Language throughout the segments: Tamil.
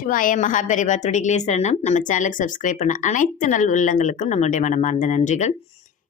சிவாய மகாபெரிவா துடிகளே சரணம். நம்ம சேனலுக்கு சப்ஸ்கிரைப் பண்ண அனைத்து நல் உள்ளங்களுக்கும் நம்மளுடைய மனமார்ந்த நன்றிகள்.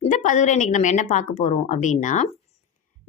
இந்த பதிவில் இன்றைக்கி நம்ம என்ன பார்க்க போகிறோம் அப்படின்னா,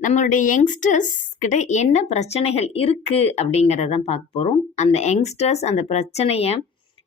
நம்மளுடைய யங்ஸ்டர்ஸ் கிட்ட என்ன பிரச்சனைகள் இருக்குது அப்படிங்கிறதான் பார்க்க போகிறோம். அந்த யங்ஸ்டர்ஸ் அந்த பிரச்சனையை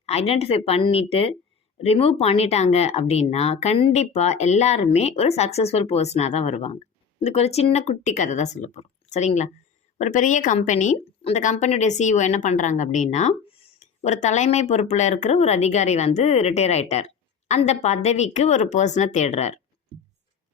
ஐடென்டிஃபை பண்ணிவிட்டு ரிமூவ் பண்ணிட்டாங்க அப்படின்னா கண்டிப்பாக எல்லாருமே ஒரு சக்ஸஸ்ஃபுல் பர்சனாக தான் வருவாங்க. இதுக்கு ஒரு சின்ன குட்டி கதை தான் சொல்ல போகிறோம், சரிங்களா? ஒரு பெரிய கம்பெனி, அந்த கம்பெனியுடைய சிஇஓ என்ன பண்ணுறாங்க அப்படின்னா, ஒரு தலைமை பொறுப்பில் இருக்கிற ஒரு அதிகாரி ரிட்டையர் ஆகிட்டார். அந்த பதவிக்கு ஒரு பர்சனை தேடுறார்,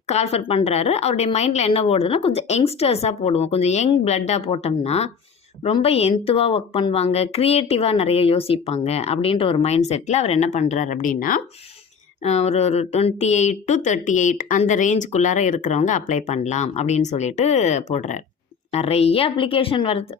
கால்ஃபர் பண்ணுறாரு. அவருடைய மைண்டில் என்ன ஓடுதுன்னா, கொஞ்சம் யங்ஸ்டர்ஸாக போடுவோம், கொஞ்சம் யங் பிளட்டாக போட்டோம்னா ரொம்ப எந்துவாக ஒர்க் பண்ணுவாங்க, க்ரியேட்டிவாக நிறைய யோசிப்பாங்க அப்படின்ற ஒரு மைண்ட் செட்டில் அவர் என்ன பண்ணுறாரு அப்படின்னா, ஒரு 28 to 38 அந்த ரேஞ்சுக்குள்ளார இருக்கிறவங்க அப்ளை பண்ணலாம் அப்படின்னு சொல்லிட்டு போடுறாரு. நிறைய அப்ளிகேஷன் வருது,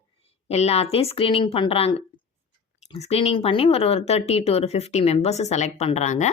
எல்லாத்தையும் ஸ்க்ரீனிங் பண்ணுறாங்க. ஸ்க்ரீனிங் பண்ணி ஒரு 30 to 50 மெம்பர்ஸை செலக்ட் பண்ணுறாங்க.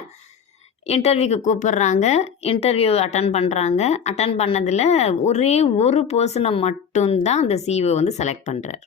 இன்டர்வியூக்கு கூப்பிட்றாங்க, இன்டர்வியூ அட்டன் பண்ணுறாங்க. அட்டன் பண்ணதில் ஒரே ஒரு பர்சனை மட்டும்தான் அந்த சிஇஓ செலக்ட் பண்ணுறார்.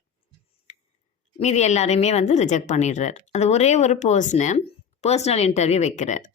மீதி எல்லாரையுமே ரிஜெக்ட் பண்ணிடுறார். அது ஒரே ஒரு பர்சனல் இன்டர்வியூ வைக்கிறார்.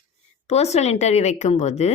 பர்சனல் இன்டர்வியூ வைக்கும்போது,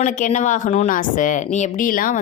உனக்கு என்னவாகணும்னு ஆசை, நீ எப்படிலாம்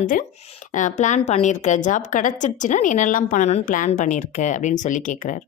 பிளான் பண்ணியிருக்க, ஜாப் கிடச்சிடுச்சுன்னா நீ என்னெல்லாம் பண்ணணும்னு பிளான் பண்ணியிருக்க அப்படின்னு சொல்லி கேட்குறாரு.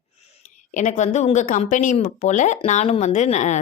எனக்கு உங்கள் கம்பெனி போல் நானும்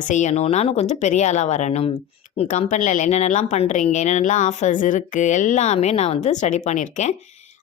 செய்யணும், நானும் கொஞ்சம் பெரிய ஆளாக வரணும், உங்கள் கம்பெனியில் என்னென்னலாம் பண்ணுறீங்க, என்னென்னலாம் ஆஃபர்ஸ் இருக்குது எல்லாமே நான் ஸ்டடி பண்ணியிருக்கேன்.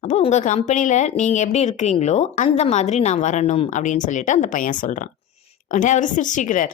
அப்போ உங்கள் கம்பெனியில் நீங்கள் எப்படி இருக்கிறீங்களோ அந்த மாதிரி நான் வரணும் அப்படின்னு சொல்லிட்டு அந்த பையன் சொல்கிறான். உடனே அவர் சிரிச்சுக்கிறார்,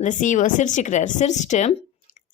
அந்த சிஇஓ சிரிச்சுட்டு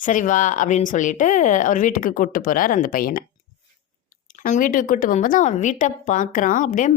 சரி வா அப்படின்னு சொல்லிட்டு அவர் வீட்டுக்கு கூப்பிட்டு போகிறார் அந்த பையனை. அவங்க வீட்டுக்கு கூப்பிட்டு போகும்போது அவன் வீட்டை பார்க்குறான், அப்படியே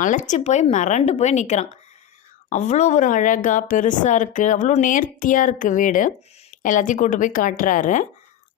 மலைச்சி போய் மிரண்டு போய் நிற்கிறான். அவ்வளோ ஒரு அழகாக பெருசாக இருக்குது, அவ்வளோ நேர்த்தியாக இருக்குது வீடு. எல்லாத்தையும் கூப்பிட்டு போய் காட்டுறாரு.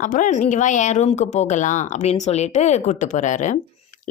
அப்புறம் நீங்கள் வா என் ரூமுக்கு போகலாம் அப்படின்னு சொல்லிட்டு கூப்பிட்டு போகிறாரு.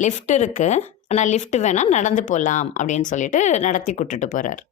லிஃப்ட் இருக்குது, ஆனால் லிஃப்ட் வேணால் நடந்து போகலாம் அப்படின்னு சொல்லிட்டு நடத்தி கூப்பிட்டு போகிறாரு.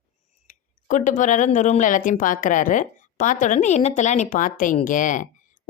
இந்த ரூமில் எல்லாத்தையும் பார்க்குறாரு. பார்த்த உடனே என்னத்தெல்லாம் நீ பார்த்தீங்க,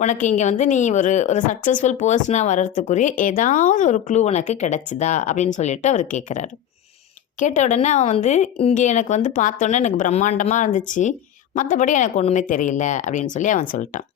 உனக்கு இங்கே நீ ஒரு சக்ஸஸ்ஃபுல் பர்சனாக வர்றதுக்குரிய ஏதாவது ஒரு க்ளூ உனக்கு கிடச்சிதா அப்படின்னு சொல்லிட்டு அவர் கேட்குறாரு. கேட்ட உடனே அவன் இங்கே எனக்கு பார்த்தோன்னே எனக்கு பிரம்மாண்டமாக இருந்துச்சு, மற்றபடி எனக்கு ஒன்றுமே தெரியல அப்படின்னு சொல்லி அவன் சொல்லிட்டான்.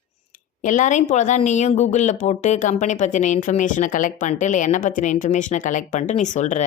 எல்லாரையும் போல தான் நீயும் கூகுளில் போட்டு கம்பெனி பற்றின இன்ஃபர்மேஷனை கலெக்ட் பண்ணிட்டு, இல்லை என்னை பற்றின இன்ஃபர்மேஷனை கலெக்ட் பண்ணிட்டு நீ சொல்கிற.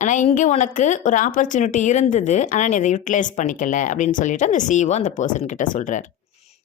ஆனால் இங்கே உனக்கு ஒரு ஆப்பர்ச்சுனிட்டி இருந்தது, ஆனால் நீ அதை யூட்டிலைஸ் பண்ணிக்கல அப்படின்னு சொல்லிட்டு அந்த சிஇஓ அந்த பர்சன்கிட்ட சொல்கிறார்.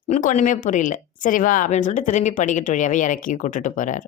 எனக்கு ஒன்றுமே புரியல. சரி வா அப்படின்னு சொல்லிட்டு திரும்பி படிக்கட்டு வழியாகவே இறக்கி கூட்டுட்டு போகிறாரு.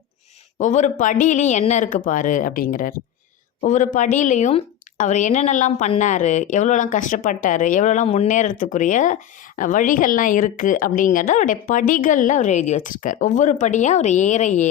ஒவ்வொரு படியிலையும் என்ன இருக்குது பாரு அப்படிங்கிறார். ஒவ்வொரு படியிலையும் அவர் என்னென்னலாம் பண்ணார், எவ்வளோலாம் கஷ்டப்பட்டார், எவ்வளோலாம் முன்னேறத்துக்குரிய வழிகள்லாம் இருக்குது அப்படிங்கிறத அவருடைய படிகளில் அவர் எழுதி வச்சுருக்கார். ஒவ்வொரு படியாக அவர்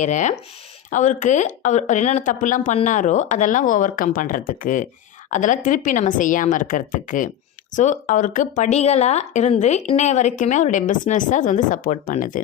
ஏற அவருக்கு அவர் என்னென்ன தப்புலாம் பண்ணாரோ அதெல்லாம் ஓவர் கம் பண்ணுறதுக்கு, அதெல்லாம் திருப்பி நம்ம செய்யாமல் இருக்கிறதுக்கு. ஸோ அவருக்கு படிகளாக இருந்து இன்னைய வரைக்குமே அவருடைய பிஸ்னஸை அது சப்போர்ட் பண்ணுது.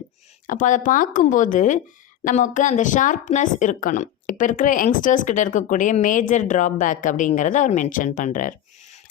அப்போ அதை பார்க்கும்போது நமக்கு அந்த ஷார்ப்னஸ் இருக்கணும். இப்போ இருக்கிற யங்ஸ்டர்ஸ் கிட்ட இருக்கக்கூடிய மேஜர் ட்ராபேக் அப்படிங்கிறத அவர் மென்ஷன் பண்ணுறார்.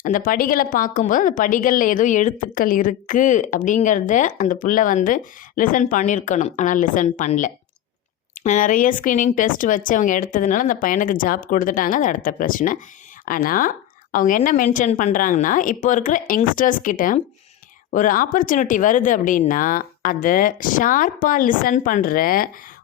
அந்த படிகளை பார்க்கும்போது அந்த படிகளில் ஏதோ எழுத்துக்கள் இருக்குது அப்படிங்கிறத அந்த புள்ள லிசன் பண்ணியிருக்கணும், ஆனால் லிசன் பண்ணல. நிறைய ஸ்க்ரீனிங் டெஸ்ட் வச்சு அவங்க எடுத்ததுனால அந்த பையனுக்கு ஜாப் கொடுத்துட்டாங்க, அது அடுத்த பிரச்சனை. ஆனால் அவங்க என்ன மென்ஷன் பண்ணுறாங்கன்னா, இப்போ இருக்கிற யங்ஸ்டர்ஸ் கிட்ட ஒரு ஆப்பர்ச்சுனிட்டி வருது அப்படின்னா அதை ஷார்ப்பாக லிசன் பண்ணுற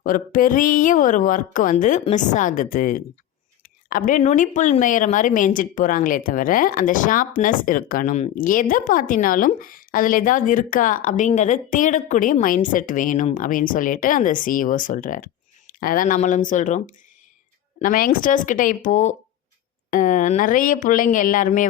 ஒரு பெரிய ஒரு ஒர்க்கு மிஸ் ஆகுது. அப்படியே நுனிப்புல் மேயிற மாதிரி மேய்ஞ்சிட்டு போகிறாங்களே தவிர அந்த ஷார்ப்னஸ் இருக்கணும். எதை பார்த்தினாலும் அதில் ஏதாவது இருக்கா அப்படிங்கிறத தேடக்கூடிய மைண்ட் செட் வேணும் அப்படின்னு சொல்லிட்டு அந்த சிஇஓ சொல்கிறார். அதுதான் நம்மளும் சொல்கிறோம். நம்ம யங்ஸ்டர்ஸ் கிட்ட இப்போது நிறைய பிள்ளைங்க எல்லாருமே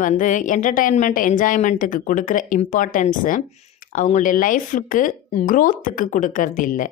என்டர்டெயின்மெண்ட் என்ஜாய்மெண்ட்டுக்கு கொடுக்குற இம்பார்ட்டன்ஸை அவங்களுடைய லைஃபுக்கு க்ரோத்துக்கு கொடுக்கறது இல்லை.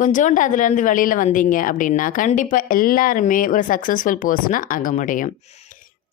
கொஞ்சோண்டு அதுலேருந்து வெளியில் வந்தீங்க அப்படின்னா கண்டிப்பாக எல்லாருமே ஒரு சக்ஸஸ்ஃபுல் பர்சனாக ஆக முடியும்.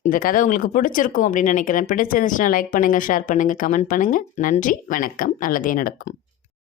இந்த கதை உங்களுக்கு பிடிச்சிருக்கும் அப்படின்னு நினைக்கிறேன். பிடிச்சிருந்துச்சுன்னா லைக் பண்ணுங்கள், ஷேர் பண்ணுங்கள், கமெண்ட் பண்ணுங்கள். நன்றி, வணக்கம். நல்லதே நடக்கும்.